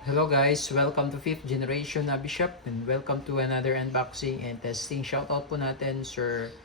Hello guys, welcome to 5th generation na Bishop and welcome to another unboxing and testing. Shoutout po natin Sir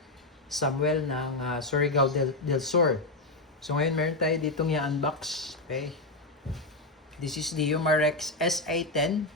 Samuel ng Surigao del Sur. So ngayon meron tayo ditong i-unbox. Okay. This is the Umarex SA10.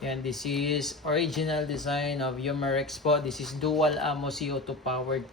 Yan, this is original design of Umarex po. This is dual ammo CO2 powered.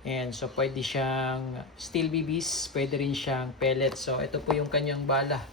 And so pwede siyang steel BBs, pwede rin siyang pellets. So ito po yung kanyang bala.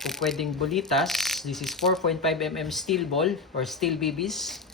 Kung pwedeng bulitas, this is 4.5mm steel ball or steel BBs.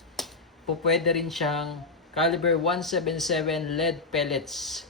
Po pwede rin siyang caliber 177 lead pellets.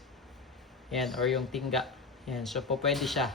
Yan, or yung tingga. Yan, so po pwede siya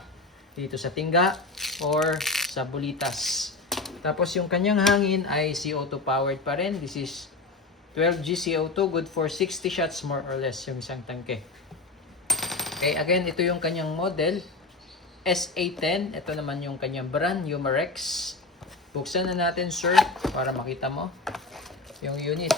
dito sa tingga or sa bulitas. Tapos yung kanyang hangin ay CO2 powered pa rin. This is 12G CO2, good for 60 shots more or less yung isang tangke. Okay, again, ito yung kanyang model, SA10. Ito naman yung kanyang brand, Umarex. Buksan na natin, sir, para makita mo yung unit.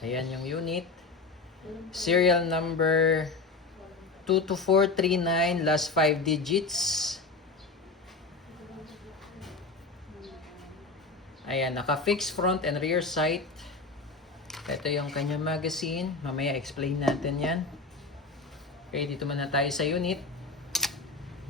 Ayan yung unit. Serial number 22439, last 5 digits. Ayan, naka-fix front and rear sight. Ito yung kanyang magazine. Mamaya explain natin yan. Okay, dito muna tayo sa unit.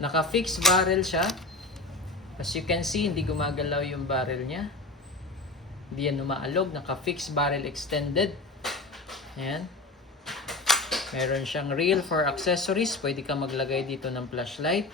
Naka-fix barrel siya. As you can see, hindi gumagalaw yung barrel niya. Hindi yan umaalog. Naka-fix barrel extended. Ayan. Meron siyang reel for accessories. Pwede ka maglagay dito ng flashlight.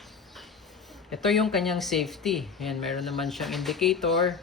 Ito yung kanyang safety. Ayan, meron naman siyang indicator.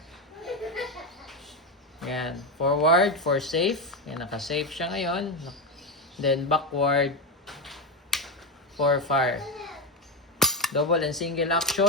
Yan, forward for safe. Yan, naka-safe siya ngayon. Then backward for fire. Double and single action.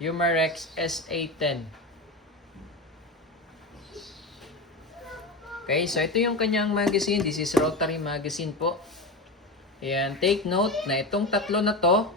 Umarex SA10. Okay, so ito yung kanyang magazine. This is rotary magazine po. Ayan, take note na itong tatlo na to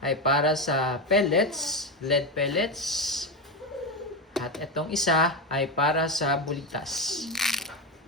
ay para sa pellets, lead pellets. At itong isa ay para sa bulitas.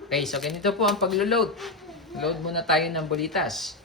Okay, so ganito po ang paglo-load. Load muna tayo ng bulitas.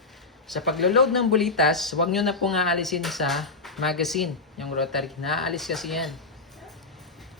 Sa paglo-load ng bulitas, huwag nyo na pong aalisin sa magazine, yung rotary. Naaalis kasi yan.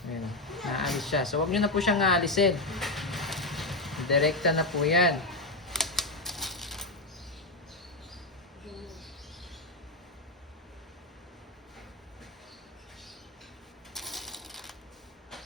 Ayan, naaalis siya. So huwag nyo na po siyang aalisin. Direkta na po yan.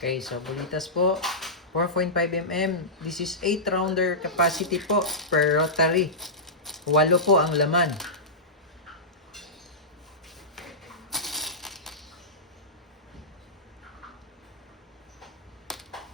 Okay, so bulitas po, 4.5mm. This is 8 rounder capacity po per rotary. 8 po ang laman.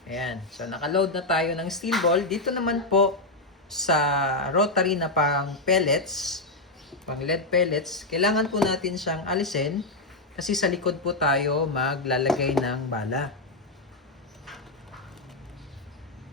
Ayan, so nakaload na tayo ng steel ball. Dito naman po sa rotary na pang pellets, pang lead pellets, kailangan po natin siyang alisin kasi sa likod po tayo maglalagay ng bala.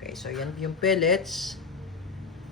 Okay, so yan yung pellets.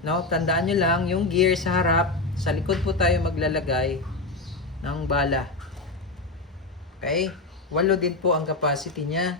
Now, tandaan nyo lang, yung gear sa harap, sa likod po tayo maglalagay ng bala. Okay? 8 din po ang capacity niya.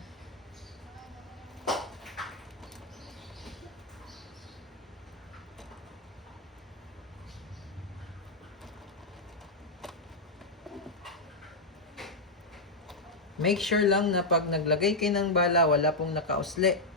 Make sure lang na pag naglagay kayo ng bala, wala pong nakausli.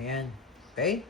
Ayan. Okay?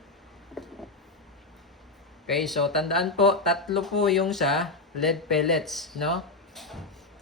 Okay, so tandaan po, 3 po yung sa lead pellets, no?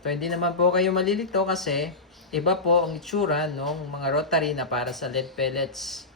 So hindi naman po kayo malilito kasi iba po ang itsura ng mga rotary na para sa lead pellets.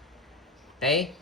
Okay?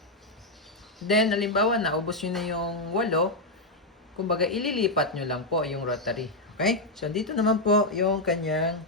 Then, halimbawa, naubos nyo na yung 8, kumbaga ililipat nyo lang po yung rotary. Okay? So dito naman po yung kanyang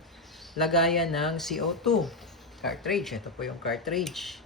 lagayan ng CO2 cartridge. Ito po yung cartridge.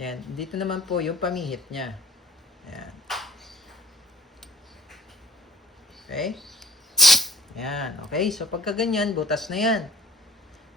Yan. Dito naman po yung pamihit niya. Yan. Okay? Yan. Okay? So, pagka ganyan, butas na yan.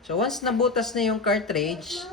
So, once nabutas na yung cartridge,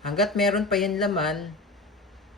hanggat meron pa yan laman,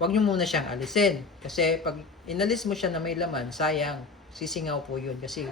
huwag nyo muna siyang alisin. Kasi, pag inalis mo siya na may laman, sayang. Sisingaw po yun. Kasi,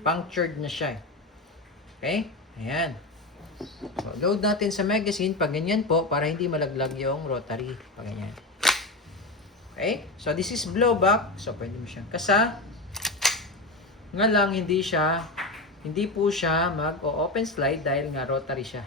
punctured na siya. Okay? Ayan. So, load natin sa magazine. Pag ganyan po, para hindi malaglag yung rotary. Pag ganyan. Okay? So, this is blowback. So, pwede mo siyang kasa. Nga lang, hindi po siya mag-open slide dahil nga rotary siya.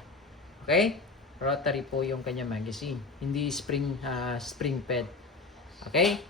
Okay? Rotary po yung kanya magazine. Hindi spring fed. Okay?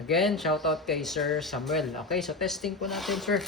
Again, shout out kay Sir Samuel. Okay, so testing po natin, sir.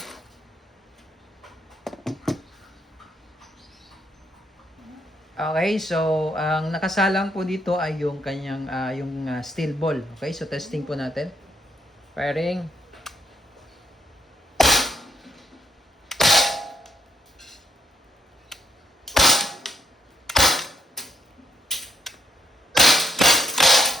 Okay, so ang nakasalang po dito ay yung kanyang steel ball. Okay, so testing po natin. Firing.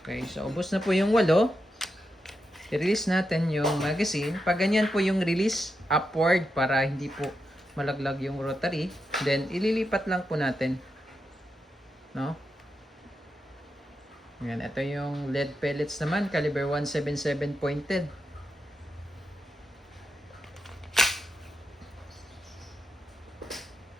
Okay, so ubos na po yung 8. I-release natin yung magazine. Pag ganyan po yung release, upward para hindi po malaglag yung rotary. Then, ililipat lang po natin. No? Yan, ito yung lead pellets naman, caliber 177 pointed.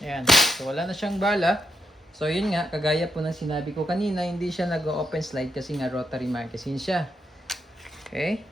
Ayan. So, wala na siyang bala. So, yun nga, kagaya po ng sinabi ko kanina, hindi siya nag-open slide kasi nga rotary magazine siya. Okay?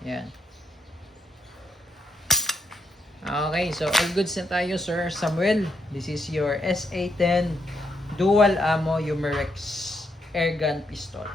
Ayan. Okay, so all goods na tayo, Sir Samuel. This is your SA-10 dual ammo Umarex airgun pistol.